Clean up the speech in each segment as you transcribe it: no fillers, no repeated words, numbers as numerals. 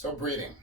So, breathing.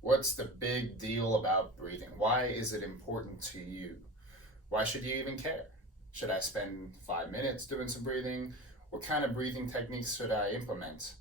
What's the big deal about breathing? Why is it important to you? Why should you even care? Should I spend 5 minutes doing some breathing? What kind of breathing techniques should I implement?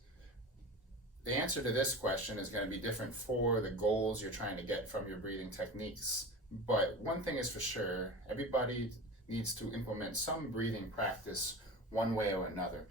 The answer to this question is going to be different for the goals you're trying to get from your breathing techniques. But one thing is for sure, everybody needs to implement some breathing practice one way or another.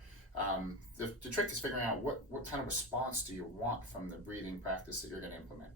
The trick is figuring out what kind of response do you want from the breathing practice that you're going to implement.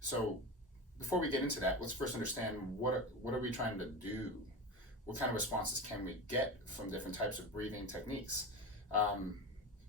So before we get into that, let's first understand what are we trying to do? What kind of responses can we get from different types of breathing techniques? Um,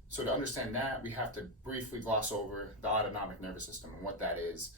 so to understand that, we have to briefly gloss over the autonomic nervous system and what that is.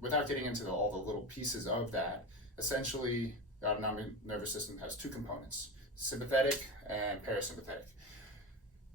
Without getting into all the little pieces of that, essentially the autonomic nervous system has two components: sympathetic and parasympathetic.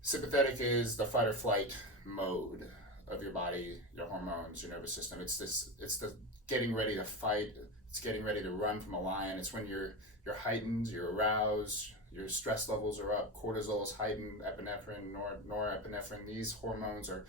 Sympathetic is the fight or flight mode of your body, your hormones, your nervous system. It's the getting ready to fight. It's getting ready to run from a lion. It's when you're heightened, you're aroused, your stress levels are up, cortisol is heightened, epinephrine, norepinephrine. These hormones are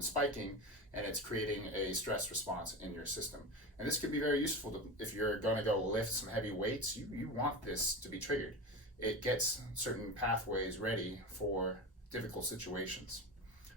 spiking, and it's creating a stress response in your system. And this could be very useful if you're going to go lift some heavy weights. You want this to be triggered. It gets certain pathways ready for difficult situations.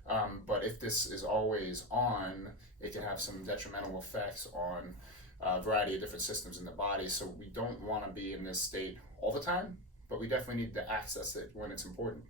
But if this is always on, it can have some detrimental effects on a variety of different systems in the body. So we don't want to be in this state all the time, but we definitely need to access it when it's important.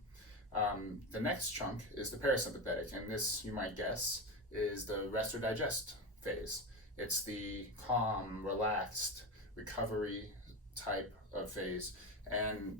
The next chunk is the parasympathetic, and this, you might guess, is the rest or digest phase. It's the calm, relaxed, recovery type of phase, and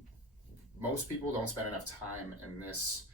most people don't spend enough time in this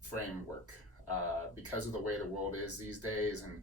framework because of the way the world is these days and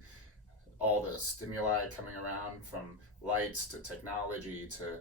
all the stimuli coming around, from lights to technology to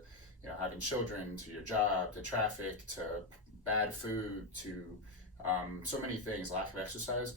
having children to your job to traffic to bad food to so many things, lack of exercise.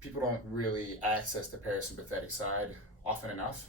People don't really access the parasympathetic side often enough,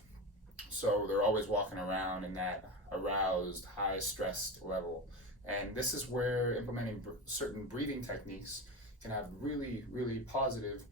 so they're always walking around in that aroused, high stressed level. And this is where implementing certain breathing techniques can have really, really positive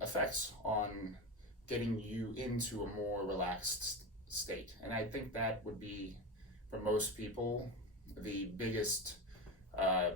effects on getting you into a more relaxed state. And I think that would be, for most people, the biggest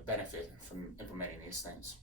benefit from implementing these things.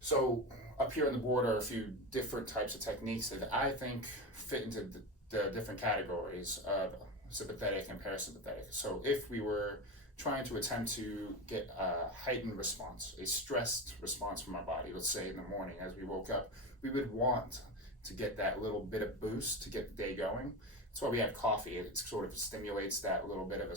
So up here on the board are a few different types of techniques that I think fit into the different categories of sympathetic and parasympathetic. So if we were trying to attempt to get a heightened response, a stressed response from our body, let's say in the morning as we woke up, we would want to get that little bit of boost to get the day going. That's why we have coffee. It sort of stimulates that little bit of a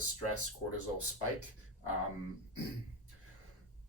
stress cortisol spike.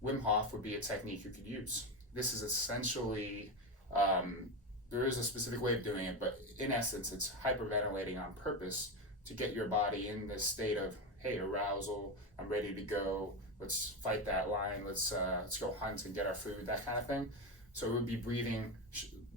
Wim Hof would be a technique you could use. This is essentially, there is a specific way of doing it, but in essence, it's hyperventilating on purpose to get your body in this state of, hey, arousal, I'm ready to go, let's fight that lion, let's go hunt and get our food, that kind of thing. So it would be breathing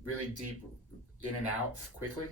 really deep in and out quickly.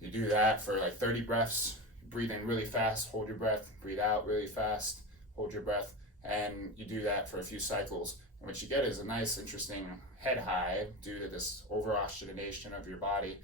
You do that for like 30 breaths. Breathe in really fast, hold your breath, breathe out really fast, hold your breath, and you do that for a few cycles. And what you get is a nice, interesting head high due to this over-oxygenation of your body.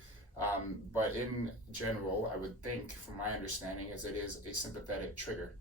But in general, I would think, from my understanding, is it is a sympathetic trigger.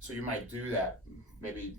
So you might do that maybe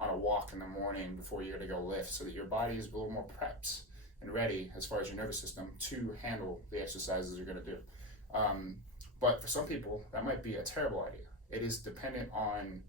on a walk in the morning before you're going to go lift, so that your body is a little more prepped and ready as far as your nervous system to handle the exercises you're going to do. But for some people, that might be a terrible idea. It is dependent on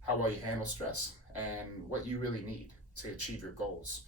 how well you handle stress and what you really need to achieve your goals.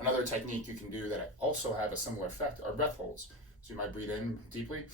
Another technique you can do that also have a similar effect are breath holds. So you might breathe in deeply,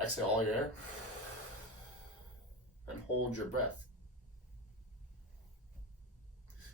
exhale all your air, and hold your breath.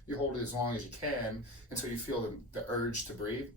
You hold it as long as you can until you feel the urge to breathe,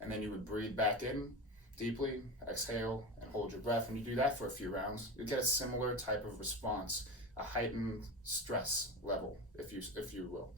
and then you would breathe back in deeply, exhale, and hold your breath. And you do that for a few rounds, you get a similar type of response, a heightened stress level, if you will.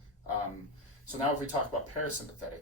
So now if we talk about parasympathetic,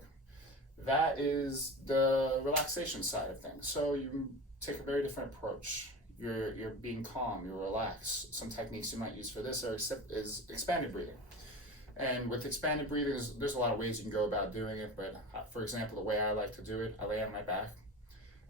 that is the relaxation side of things. So you take a very different approach. you're being calm, you're relaxed. Some techniques you might use for this is expanded breathing. And with expanded breathing, there's a lot of ways you can go about doing it. But for example, the way I like to do it, I lay on my back.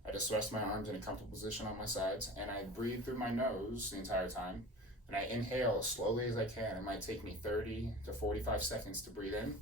I just rest my arms in a comfortable position on my sides, and I breathe through my nose the entire time. And I inhale as slowly as I can. It might take me 30 to 45 seconds to breathe in.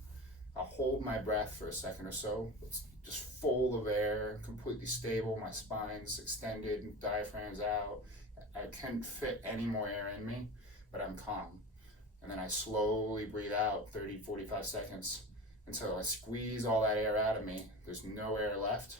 I'll hold my breath for a second or so. It's just full of air, completely stable. My spine's extended, diaphragm's out. I can't fit any more air in me, but I'm calm. And then I slowly breathe out 30, 45 seconds until I squeeze all that air out of me. There's no air left.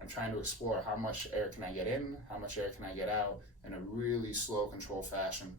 I'm trying to explore how much air can I get in, how much air can I get out in a really slow, controlled fashion,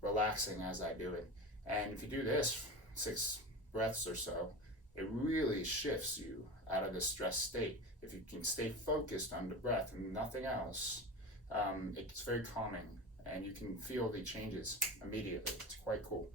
relaxing as I do it. And if you do this 6 breaths or so, it really shifts you out of this stress state. If you can stay focused on the breath and nothing else, it's very calming, and you can feel the changes immediately. It's quite cool.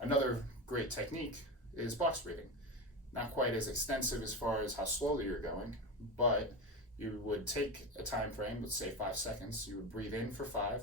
Another great technique is box breathing. Not quite as extensive as far as how slowly you're going, but you would take a time frame, let's say 5 seconds. You would breathe in for 5.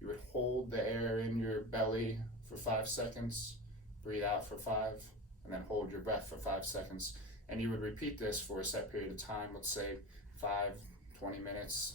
You would hold the air in your belly for 5 seconds, breathe out for 5, and then hold your breath for 5 seconds. And you would repeat this for a set period of time, let's say 5, 20 minutes.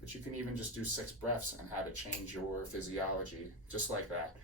But you can even just do 6 breaths and have it change your physiology just like that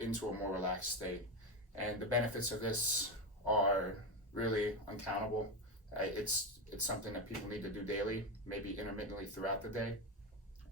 into a more relaxed state. And the benefits of this are really uncountable. It's something that people need to do daily, maybe intermittently throughout the day.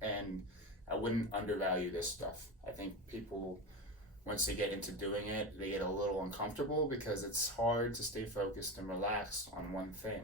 And I wouldn't undervalue this stuff. I think people, once they get into doing it, they get a little uncomfortable because it's hard to stay focused and relaxed on one thing.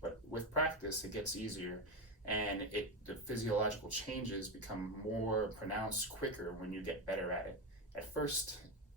But with practice, it gets easier, and the physiological changes become more pronounced quicker when you get better at it. At first,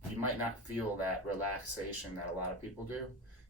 you might not feel that relaxation that a lot of people do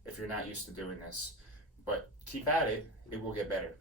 if you're not used to doing this, but keep at it, it will get better.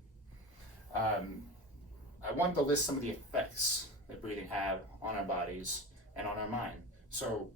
I wanted to list some of the effects that breathing have on our bodies and on our mind. So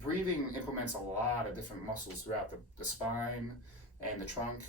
breathing implements a lot of different muscles throughout the spine and the trunk.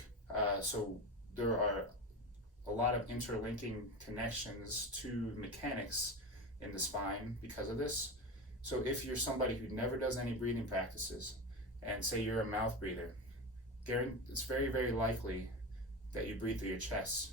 So there are a lot of interlinking connections to mechanics in the spine because of this. So if you're somebody who never does any breathing practices, and say you're a mouth breather, it's very, very likely that you breathe through your chest.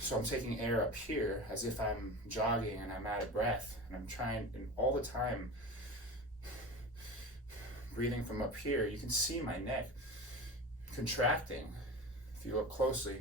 So I'm taking air up here as if I'm jogging and I'm out of breath, and I'm trying, and all the time breathing from up here. You can see my neck contracting if you look closely,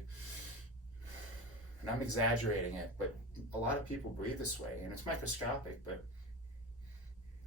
and I'm exaggerating it, but a lot of people breathe this way, and it's microscopic. But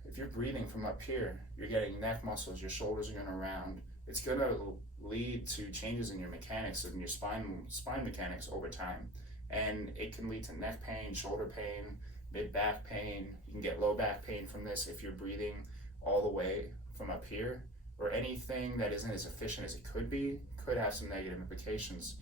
if you're breathing from up here, you're getting neck muscles, your shoulders are going to round. It's going to lead to changes in your mechanics and your spine mechanics over time. And it can lead to neck pain, shoulder pain, mid back pain. You can get low back pain from this if you're breathing all the way from up here, or anything that isn't as efficient as it could be could have some negative implications.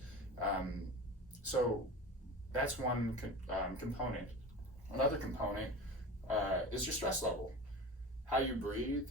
So that's one component. Another component is your stress level. How you breathe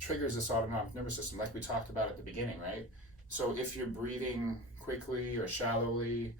triggers this autonomic nervous system, like we talked about at the beginning, right? So if you're breathing quickly or shallowly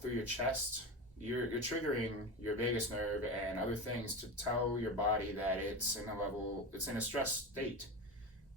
through your chest, you're triggering your vagus nerve and other things to tell your body that it's in a stress state,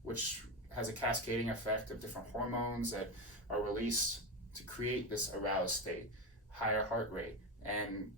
which has a cascading effect of different hormones that are released to create this aroused state, higher heart rate. And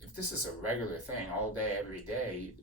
if this is a regular thing all day, every day,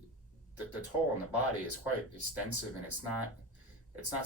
the toll on the body is quite extensive, and it's not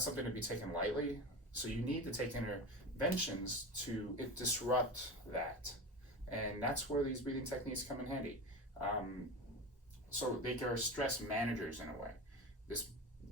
something to be taken lightly. So you need to take interventions to disrupt that. And that's where these breathing techniques come in handy. So they are stress managers in a way.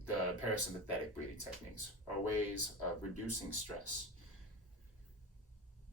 The parasympathetic breathing techniques are ways of reducing stress.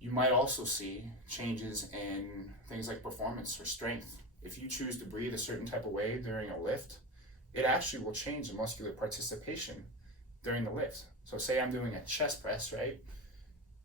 You might also see changes in things like performance or strength. If you choose to breathe a certain type of way during a lift, it actually will change the muscular participation during the lift. So say I'm doing a chest press, right?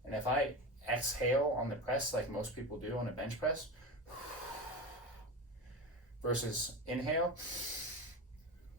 And if I exhale on the press like most people do on a bench press, versus inhale,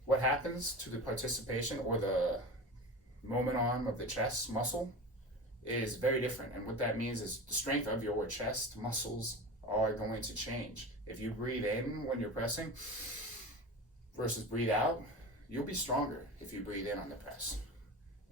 what happens to the participation or the moment arm of the chest muscle is very different. And what that means is the strength of your chest muscles are going to change. If you breathe in when you're pressing versus breathe out, you'll be stronger if you breathe in on the press.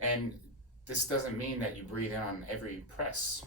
And this doesn't mean that you breathe in on every press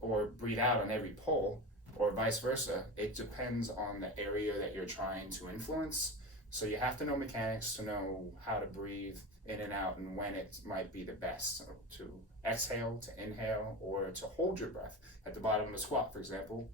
or breathe out on every pull or vice versa. It depends on the area that you're trying to influence. So you have to know mechanics to know how to breathe in and out and when it might be the best to exhale, to inhale, or to hold your breath. At the bottom of the squat, for example,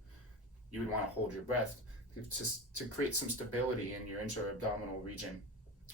you would want to hold your breath to create some stability in your intra-abdominal region,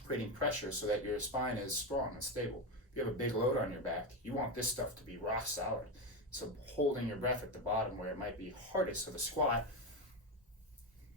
creating pressure so that your spine is strong and stable. If you have a big load on your back, you want this stuff to be rock solid. So holding your breath at the bottom where it might be hardest for the squat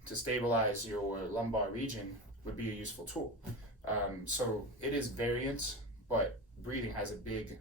to stabilize your lumbar region would be a useful tool. So it is variant, but breathing has a big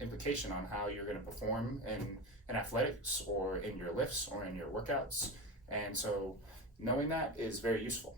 implication on how you're going to perform in athletics or in your lifts or in your workouts. And so knowing that is very useful.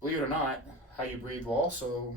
Believe it or not, how you breathe will also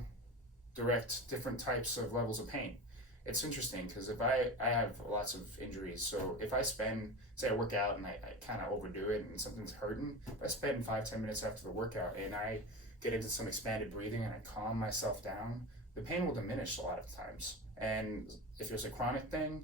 direct different types of levels of pain. It's interesting because if I have lots of injuries, so if I spend, say I work out and I kind of overdo it and something's hurting, if I spend 5-10 minutes after the workout and I get into some expanded breathing and I calm myself down, the pain will diminish a lot of times. And if there's a chronic thing,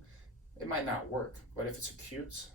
it might not work. But if it's acute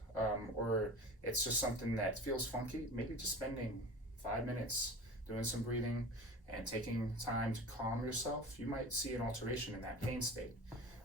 or it's just something that feels funky, maybe just spending 5 minutes doing some breathing and taking time to calm yourself, you might see an alteration in that pain state.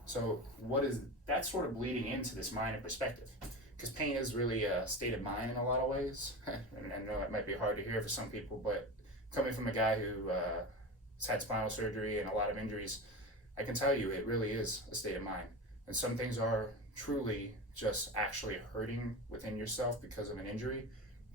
So that's sort of bleeding into this mind and perspective, because pain is really a state of mind in a lot of ways. And I know it might be hard to hear for some people, but coming from a guy who has had spinal surgery and a lot of injuries, I can tell you it really is a state of mind. And some things are truly just actually hurting within yourself because of an injury,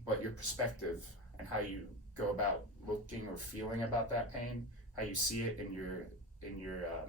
but your perspective and how you go about looking or feeling about that pain, how you see it in your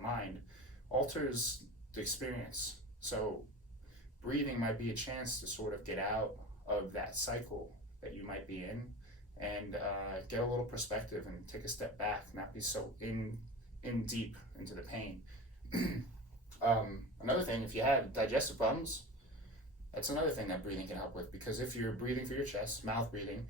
mind, alters the experience. So breathing might be a chance to sort of get out of that cycle that you might be in and get a little perspective and take a step back, not be so in deep into the pain. Another thing, if you have digestive problems, that's another thing that breathing can help with, because if you're breathing through your chest, mouth breathing,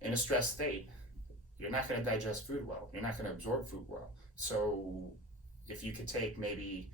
in a stressed state, you're not going to digest food well. You're not going to absorb food well. So if you could take maybe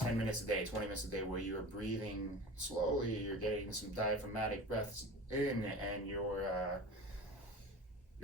10 minutes a day, 20 minutes a day where you're breathing slowly, you're getting some diaphragmatic breaths in, and you're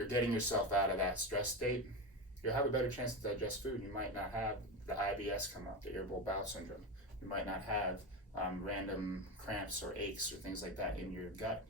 getting yourself out of that stress state, you'll have a better chance to digest food. You might not have the IBS come up, the irritable bowel syndrome. You might not have random cramps or aches or things like that in your gut.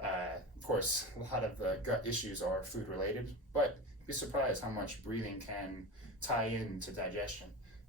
Of course, a lot of gut issues are food related, but you'd be surprised how much breathing can tie into digestion.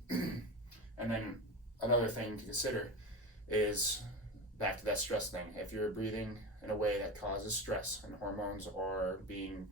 And then another thing to consider is back to that stress thing. If you're breathing in a way that causes stress and hormones are being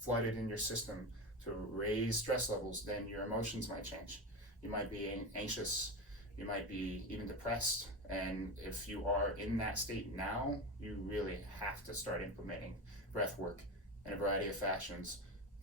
flooded in your system to raise stress levels, then your emotions might change. You might be anxious, you might be even depressed, and if you are in that state now, you really have to start implementing breath work in a variety of fashions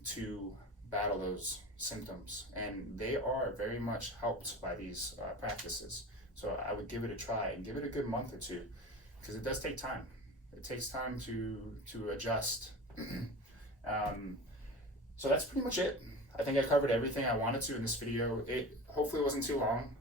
to battle those symptoms, and they are very much helped by these practices. So I would give it a try and give it a good month or two, because it does take time. It takes time to adjust. So that's pretty much it. I think I covered everything I wanted to in this video. It hopefully wasn't too long.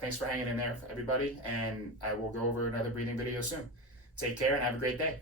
Thanks for hanging in there, everybody, and I will go over another breathing video soon. Take care and have a great day.